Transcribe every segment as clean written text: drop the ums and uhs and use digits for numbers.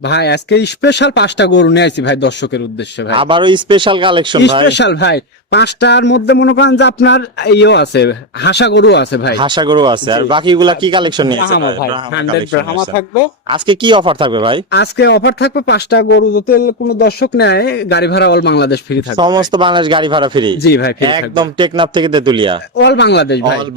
ভাই আজকে স্পেশাল 5টা গরু নিয়ে আইছি ভাই দর্শকের উদ্দেশ্যে ভাই। আবারও স্পেশাল কালেকশন ভাই। স্পেশাল ভাই 5টার মধ্যে মনে করেন যে আপনার ইয়েও আছে, হাসা গরু আছে ভাই। হাসা গরু আছে, আর বাকিগুলা কি কালেকশন নিয়েছে ব্রাহ্মা ভাই, 100 ব্রাহ্মা থাকবে। আজকে কি অফার থাকবে ভাই? আজকে অফার থাকবে 5টা গরু যদি কোনো দর্শক নেয় গাড়ি ভাড়া অল বাংলাদেশ ফ্রি থাকবে। সমস্ত বাংলাদেশ গাড়ি ভাড়া ফ্রি? জি ভাই, ফ্রি একদম টেকনাফ থেকে তেতুলিয়া অল বাংলাদেশ ভাই। অল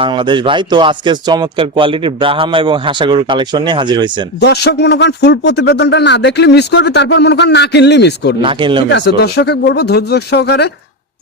বাংলাদেশ ভাই। তো আজকে চমৎকার কোয়ালিটির ব্রাহ্মা এবং হাসা গরুর কালেকশন নিয়ে হাজির হয়েছেন। দর্শক মনে করেন ফুল প্রতিবেদনটা না দেখলে মিস করবে, তারপর মনে করেন না কিনলে মিস করবে। না কিনলেও ঠিক miss আছে, করবে। দর্শকের বলবো ধৈর্য সহকারে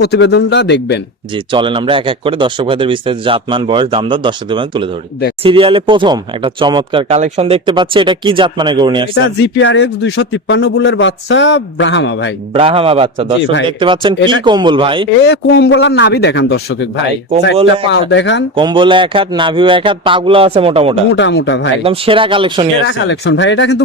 প্রতিবেদনটা দেখবেন। জি চলেন আমরা এক এক করে দর্শক ভাইদের বিস্তারিত জাতমান, বয়স, দাম দর দর্শকদের মধ্যে তুলে ধরি। দেখ। সিরিয়ালে প্রথম একটা চমৎকার কালেকশন দেখতে পাচ্ছি, এটা কি জাতমানের গরু নিয়ে এটা আসছেন? জিপিআরএক্স 253 বুলের বাচ্চা ব্রাহ্মা ভাই। ব্রাহ্মা বাচ্চা দর্শক ভাই। দেখতে পাচ্ছেন, কি এটা- কম্বল ভাই? এ কম্বলার নাভি দেখান দর্শকের ভাই, ভাই, কম্বলে চারটা পাও দেখান, কম্বলে এক হাত, নাভিও এক হাত, পাগুলা আছে মোটা মোটা, মোটা মোটা ভাই, একদম সেরা কালেকশন নিয়ে সেরা আসছেন। কালেকশন ভাই। এটা কিন্তু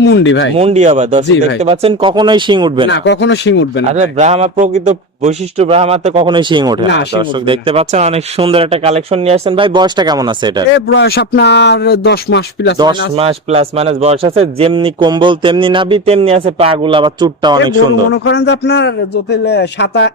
মুন্ডি ভাই, মুন্ডি আবার দর্শক জি ভাই। দেখতে পাচ্ছেন, কখনোই শিং উঠবে না না। কখনো শিং উঠবে না। আসলে ব্রাহ্মা প্রকৃত বৈশিষ্ট্য, ব্রাহ্মাতে কখনোই শিং ওঠে না, না। শিং দর্শক উঠবে না। দেখতে পাচ্ছেন অনেক সুন্দর একটা কালেকশন নিয়ে আসছেন ভাই। বয়সটা কেমন আছে এটা? এ বয়স আপনার 10 মাস প্লাস 10 মাস প্লাস মাইনাস বয়স আছে। যেমনি কম্বল তেমনি নাভি, তেমনি আছে পাগুলো, আবার চুটটা অনেক সুন্দর। মনে করেন যে আপনার যদি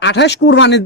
28 কুরবানি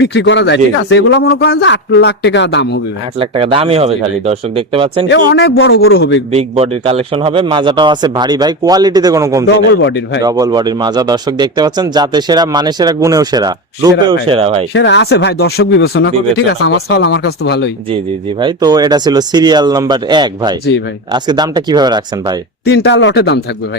বিক্রি করা যায়, জি, ঠিক আছে, এগুলা মনে করেন যে 8 লাখ টাকা দাম হবে ভাই। 8 লাখ টাকা দামই হবে খালি। দর্শক দেখতে পাচ্ছেন এ অনেক বড় গরু হবে, বিগ বডির কালেকশন হবে। মাজাটাও আছে ভারী ভাই, কোয়ালিটিতে কোনো কমতি নাই। ডবল বডির ভাই, ডবল বডির মাজা দর্শক দেখতে পাচ্ছেন, জাতে সেরা, মানে সেরা, গুণেও সেরা, রূপেও ভাই। সেরা ভাই। সেরা আছে ভাই, দর্শক বিবেচনা করবে, ঠিক আছে। বিবেচনা আমার সাল আমার কাছে তো ভালোই। জি জি জি ভাই। তো এটা ছিল সিরিয়াল নাম্বার 1 ভাই। জি ভাই, আজকে দামটা কিভাবে রাখছেন ভাই? 3টা লটে দাম থাকবে ভাই।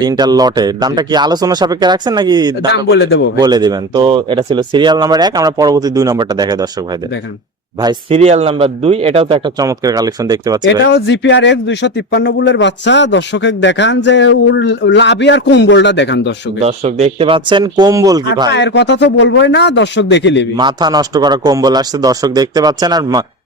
3টা লটে দামটা কি আলোচনা সাপেক্ষে রাখছেন নাকি দাম বলে দেবো ভাই। বলে দিবেন? তো এটা ছিল সিরিয়াল নাম্বার 1, আমরা পরবর্তী 2 নাম্বারটা দেখাই দর্শক ভাইদের। দেখেন, ভাই সিরিয়াল নাম্বার 2, এটাও তো একটা চমৎকার কালেকশন দেখতে পাচ্ছি ভাই। এটাও জিপিআরএক্স 253 বুলের বাচ্চা। দর্শকের দেখান যে ওর লাভি আর কম্বলটা দেখান দর্শক। দর্শক দেখতে পাচ্ছেন কম্বল কি আর ভাই, পায়ের কথা তো বলবোই না, দর্শক দেখে নিবি। মাথা নষ্ট করা কম্বল আসছে দর্শক দেখতে পাচ্ছেন। আর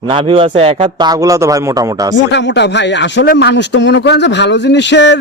নাভিও আছে এক হাত, পাগুলা তো ভাই মোটা মোটা আছে। মোটা মোটা ভাই, আসলে মানুষ তো মনে করেন যে ভালো জিনিসের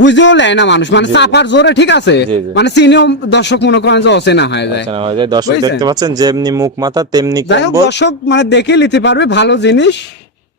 বুঝেও নেয় না মানুষ, মানে জি, জি। চাপার জোরে, ঠিক আছে, জি, জি। মানে চিনিও দর্শক মনে করেন যে অচেনা হয়ে যায়। আচ্ছা না ভাই, দর্শক বুঝছেন? দেখতে পাচ্ছেন যেমনি মুখ মাথা তেমনি যাই হোক, কম্বল। দর্শক মানে দেখে নিতে পারবে, ভালো জিনিস,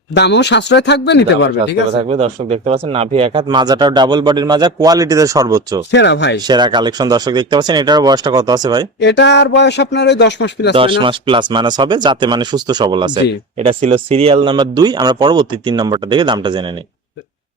দামও সাশ্রয় থাকবে, নিতে পারবে, ঠিক আছে। থাকবে। দর্শক দেখতে পাচ্ছেন নাভি এক হাত, মাজাটাও ডাবল বডির মাজা, কোয়ালিটিতে সর্বোচ্চ সেরা ভাই। সেরা কালেকশন দর্শক দেখতে পাচ্ছেন। এটার বয়সটা কত আছে ভাই? এটার বয়স আপনার ওই 10 মাস প্লাস 10 মাস প্লাস মাইনাস হবে, যাতে মানে সুস্থ সবল আছে। জি। এটা ছিল সিরিয়াল নাম্বার 2, আমরা পরবর্তী 3 নম্বরটা দেখে দামটা জেনে নিই।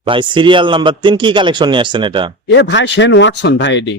ভাই সিরিয়াল নাম্বার 3 কি কালেকশন নিয়ে আসছেন এটা? এ ভাই শেন ওয়াটসন ভাই, এডি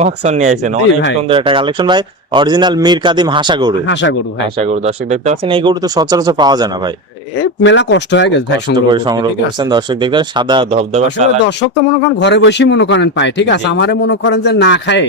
ওয়াকসন নিয়ে আসছেন, জি অনেক ভাই। সুন্দর একটা কালেকশন ভাই। অরিজিনাল মীর কাদিম হাসা গরু। হাসা গরু ভাই। হাসা গরু দর্শক দেখতে পাচ্ছেন, এই গরু তো সচরাচর পাওয়া যায় না ভাই। এ মেলা কষ্ট হয়ে গেছে ভাই, কষ্ট করে সংগ্রহ ঠিক আছে। করছেন দর্শক দেখতে পাচ্ছেন, সাদা ধবধবা আসলে কালার। দর্শক তো মনে করেন ঘরে বসে মনে করেন পায়, ঠিক আছে। জি। আমারে মনে করেন যে না খায়,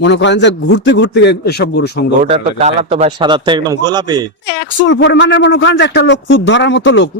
মনে করেন যে ঘুরতে ঘুরতে এসব গরু সংগ্রহ গরুটার তো করা লাগে কালার তো ভাই সাদা থেকে একদম গোলাপি। ভাই। একচুল পরিমাণের মনে করেন যে একটা লোক খুদ ধরার মতো লোক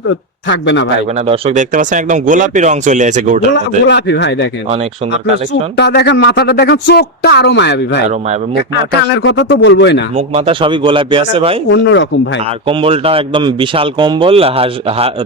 থাকবে না ভাই। থাকবে না। দর্শক দেখতে পাচ্ছেন একদম গোলাপি রং চলে আসে গরুটার মধ্যে। গোলাপি ভাই, দেখেন অনেক সুন্দর আপনার কালেকশন। চোখটা দেখেন, মাথাটা দেখেন, চোখটা আরো মায়াবী ভাই। আর মায়াবী মুখ আর মাথা, কানের কথা তো বলবোই না, মুখ মাথা সবই গোলাপি আছে ভাই। অন্যরকম ভাই। আর কম্বলটাও একদম বিশাল কম্বল।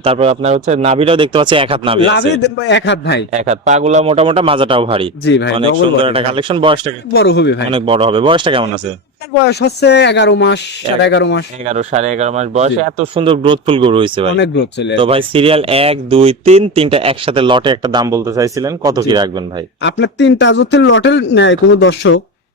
তারপর আপনার হচ্ছে নাভিটাও দেখতে পাচ্ছি এক হাত নাভি আছে, লাভি এক হাত ভাই। এক হাত, পাগুলা মোটা মোটা, মাজাটাও ভারী। জি ভাই, অনেক double সুন্দর body একটা ভাই। কালেকশন। বয়সটা বড় হবে ভাই, অনেক বড় হবে। বয়সটা কেমন আছে? তার বয়স হচ্ছে 11 মাস, 11.5 মাস, 11 11.5 মাস বয়সে জি। এত সুন্দর গ্রোথফুল গরু হয়েছে ভাই। অনেক গ্রোথ চলে তো আসে। ভাই সিরিয়াল 1 2 3 তিনটা একসাথে লটে একটা দাম বলতে চাইছিলেন, কত কি রাখবেন ভাই? আপনার 3টা যদি লটেল নেয় কোনো দর্শক,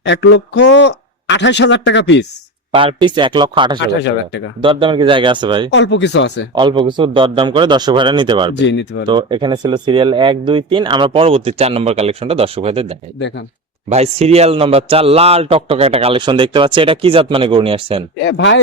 1,28,000 টাকা পিস, পার পিস 1,28,000 28,000 টাকা। টাকা। দরদামের কি জায়গা আছে ভাই? অল্প কিছু আছে, অল্প কিছু দরদাম করে দর্শক ভাইরা নিতে পারবে। জি নিতে পারবে। তো এখানে ছিল সিরিয়াল 1 2 3, আমরা পরবর্তী 4 নম্বর কালেকশনটা দর্শক ভাইদের দেখাই। দেখেন ভাই সিরিয়াল নাম্বার 4, লাল টকটকে একটা কালেকশন দেখতে পাচ্ছি। এটা কি জাত মানে গরু নিয়ে আসছেন? এ ভাই,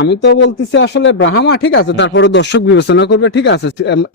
আমি তো বলতেছি আসলে ব্রাহ্মা, ঠিক আছে, তারপরে দর্শক বিবেচনা করবে, ঠিক আছে।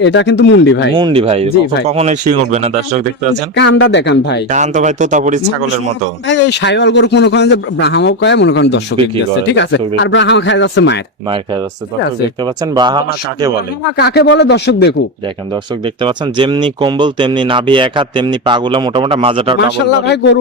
এটা কিন্তু মুন্ডি ভাই। মুন্ডি ভাই, জি ভাই। কখনোই শিং উঠবে না। দর্শক দেখতে পাচ্ছেন কানটা দেখেন ভাই, কান তো ভাই তোতাপুরি ছাগলের মতো। ভাই এই সাইওয়াল গরু মনে করেন যে ব্রাহ্মা কয়, মনে করেন দর্শক বিক্রি করে, ঠিক আছে। দর্শক আর ব্রাহ্মা খায় যাচ্ছে মায়ের। মার খেয়ে যাচ্ছে। ঠিক দর্শক আছে। দেখতে পাচ্ছেন ব্রাহ্মা কাকে বলে। ব্রাহ্মা কাকে বলে দর্শক দেখুক। দেখেন দর্শক দেখতে পাচ্ছেন, যেমনি কম্বল তেমনি নাভি এক হাত, তেমনি পাগুলা মোটা মোটা, মাজাটাও ডাবল মাশাআল্লাহ বডি। ভাই, গরু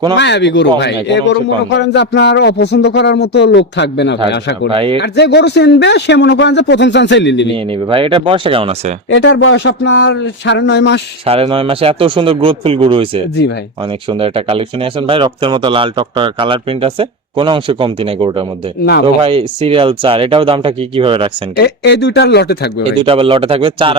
কোনো মায়াবী গরু কম ভাই। নাই, এই কোনো গরু অংশে মনে কম করেন নাই। যে আপনার অপছন্দ করার মতো লোক থাকবে না ভাই, থাকবে আশা না করি। ভাই। আর যে গরু চিনবে সে মনে করেন যে প্রথম চান্সে নিয়ে নিয়ে নিবে ভাই। এটা বয়সটা কেমন আছে? এটার বয়স আপনার 9.5 মাস। 9.5 মাসে এত সুন্দর গ্রোথফুল গরু হয়েছে। জি ভাই, অনেক সুন্দর একটা কালেকশন আছেন ভাই। রক্তের মতো লাল টকটকা কালার প্রিন্ট আছে, কোনো অংশে কমতি নেই গরুটার মধ্যে। না তো ভাই। ভাই সিরিয়াল 4, এটাও দামটা কি কিভাবে রাখছেন? এই দুইটার লটে থাকবে এই ভাই। দুইটা আবার লটে থাকবে 4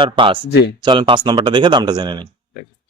আর 5। জি চলেন 5 নাম্বারটা দেখে দামটা জেনে নিই।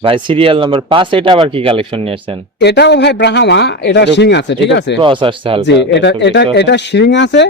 ভাই সিরিয়াল নাম্বার 5, এটা আবার কি কালেকশন নিয়ে আসছেন? এটাও ভাই ব্রাহ্মা, এটা শিং আছে, ঠিক আছে। ক্রস আসছে হালকা, জি, এটা দর্শক এটা দেখতে পাচ্ছেন। এটা শিং আছে।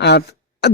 আর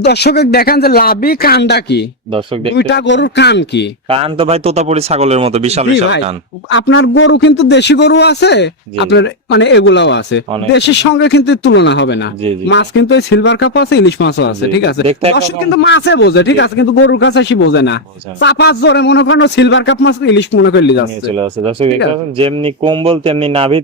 দর্শকের দেখেন যে লাভি কানটা কি, দর্শক দেখতে দুইটা গরুর কান কি। কান তো ভাই তোতাপুরি ছাগলের মতো বিশাল জি বিশাল ভাই, কান। আপনার গরু কিন্তু দেশি গরু আছে, জি। আপনার মানে এগুলাও আছে, অনেক দেশির সুন্দর। সঙ্গে কিন্তু তুলনা হবে না। জি, জি। মাছ কিন্তু সিলভার কাপ আছে, ইলিশ মাছও আছে, জি, ঠিক জি। আছে। দেখতে দর্শক একরকম- কিন্তু মাছে বোঝে, ঠিক জি। আছে, কিন্তু গরুর কাছে এসে বোঝে না। বোঝে না। চাপাত জোরে মনে করেন সিলভার কাপ মাছ ইলিশ মনে করলে নিয়ে যাচ্ছে। চলে আসছে দর্শক ঠিক দেখতে আছে। পাচ্ছেন, যেমনি কম্বল তেমনি নাভি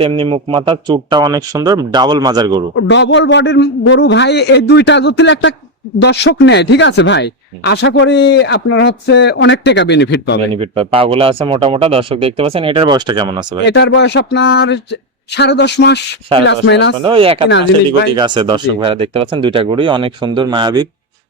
তেমনি মুখ মাথা, চুটটা অনেক সুন্দর, ডাবল মাজার গরু। ডবল বডির গরু ভাই, এই দুইটা যদি একটা দর্শক নেয়, ঠিক আছে ভাই, আশা করি আপনার হচ্ছে অনেক টাকা বেনিফিট পাবে। বেনিফিট পায়, পাগুলা আছে মোটা মোটা, দর্শক দেখতে পাচ্ছেন। এটার বয়সটা কেমন আছে ভাই? এটার বয়স আপনার 10.5 মাস সাড়ে প্লাস 10 মাস, মাইনাস। মানে ওই এক আধ মাসের দিক ওদিক আছে। দর্শক ভাইরা দেখতে পাচ্ছেন দুইটা গরুই অনেক সুন্দর, মায়াবী,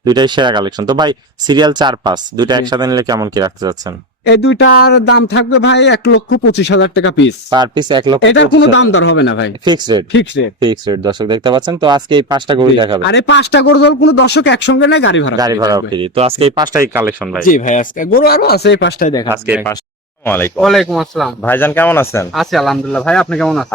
দুইটাই সেরা কালেকশন। তো ভাই সিরিয়াল 4-5 দুইটা জি। একসাথে নিলে কেমন কি রাখতে চাচ্ছেন? এই দুইটার দাম থাকবে ভাই 1,25,000 টাকা পিস। পার পিস 1 লক্ষ। এটার কোনো দাম দর হবে না ভাই, fix rate. Fix rate. Fix rate দর্শক দেখতে পাচ্ছেন। তো আজকে এই 5টা গরু দেখাবে, আরে 5টা গরু ধর কোনো দর্শক একসঙ্গে নেয়, গাড়ি ভাড়া গাড়ি free ভাড়া থাকবে। ফ্রি। তো আজকে এই 5টাই কালেকশন ভাই। জি ভাই, আজকে গরু আরো আছে, এই 5টাই দেখা আজকে এই 5। আসসালামু আলাইকুম ওয়ালাইকুম আসসালাম। ভাইজান, কেমন আছেন? আছি আলহামদুলিল্লাহ, ভাই আপনি কেমন আছেন?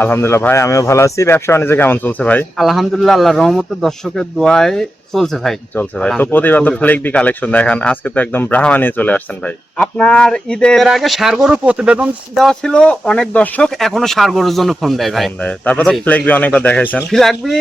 আলহামদুলিল্লাহ ভাই, আমিও ভালো আছি। ব্যবসা বাণিজ্য কেমন চলছে ভাই? আলহামদুলিল্লাহ, আল্লাহর রহমতে দর্শকের দোয়ায় চলছে ভাই। চলছে ভাই। তো আলহামদুলিল্লাহ, প্রতিবার তো খুবই ভালো। ফ্লেগবি কালেকশন দেখান, আজকে তো একদম ব্রাহ্মা নিয়ে চলে আসছেন ভাই। আপনার ঈদের আগে ষাড় গরুর প্রতিবেদন দেওয়া ছিল, অনেক দর্শক এখনো ষাড় গরুর জন্য ফোন দেয় ভাই। ফোন দেয়। তারপর তো জি। ফ্লেগবি অনেকবার দেখাইছেন। ফিলাকবি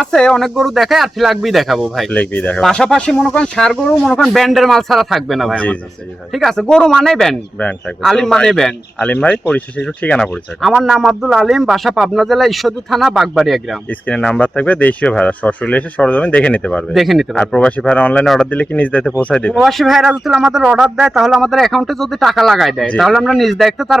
আছে, অনেক গরু দেখায়, আর ফিলাকবি দেখাবো ভাই। ফ্লেগবি দেখাবো। পাশাপাশি মনে করেন ষাড় গরু, মনে করেন ব্যান্ডের মাল ছাড়া থাকবে না ভাই জি, আমার জি, কাছে। জি ভাই। ঠিক আছে, গরু মানে ব্যান্ড, ব্র্যান্ড থাকবে। আলিম তো মানে ভাই, ব্যান্ড। আলিম ভাই পরিশেষে একটু ঠিকানা পরিচয়। আমার নাম আব্দুল আলিম, বাসা পাবনা জেলা ঈশ্বরদী থানা বাগবাড়িয়া গ্রাম। স্ক্রিনে নাম্বার থাকবে, দেশীয় ভাড়া সরাসরি এসে সরজমিন দেখে নিতে পারবে। দেখে নিতে আর পারবেন। প্রবাসী ভাড়া অনলাইনে অর্ডার দিলে কি নিজ দায়িত্বে পৌঁছায় দিবে? প্রবাসী ভাইরা যদি আমাদের অর্ডার দেয়, তাহলে আমাদের অ্যাকাউন্টে যদি টাকা লাগাই দেয়, জি। তাহলে আমরা নিজ দায়িত্বে তার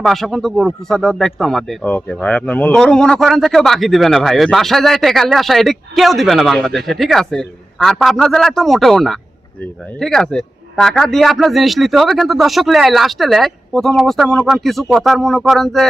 বাসা পর্যন্ত গরু পুষা দেওয়ার দায়িত্ব আমাদের। ওকে ভাই, আপনার মূল গরু মনে করেন যে কেউ বাকি দিবে না ভাই, ওই জি। বাসায় যায় টেকালে আসা, এটি কেউ দিবে না বাংলাদেশে, ঠিক আছে। আর পাবনা জেলায় তো মোটেও না, জি ভাই। ঠিক আছে। টাকা দিয়ে আপনার জিনিস নিতে হবে, কিন্তু দর্শক লেয় লাস্টে লেয়, প্রথম অবস্থায় মনে করেন কিছু কথার মনে করেন যে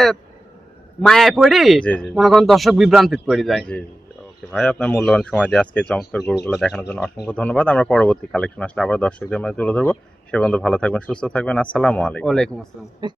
মায়ায় পড়ি, জি, জি। মনে করেন দর্শক বিভ্রান্তিত পড়ে যায়। জি, জি। ওকে ভাই, আপনার মূল্যবান সময় দিয়ে আজকে এই চমৎকার গরুগুলো দেখানোর জন্য অসংখ্য ধন্যবাদ। আমরা পরবর্তী কালেকশন আসলে আবার দর্শকদের মাঝে তুলে ধরবো। সে পর্যন্ত ভালো থাকবেন, সুস্থ থাকবেন। আসসালামু আলাইকুম। ওয়ালাইকুম আসসালাম।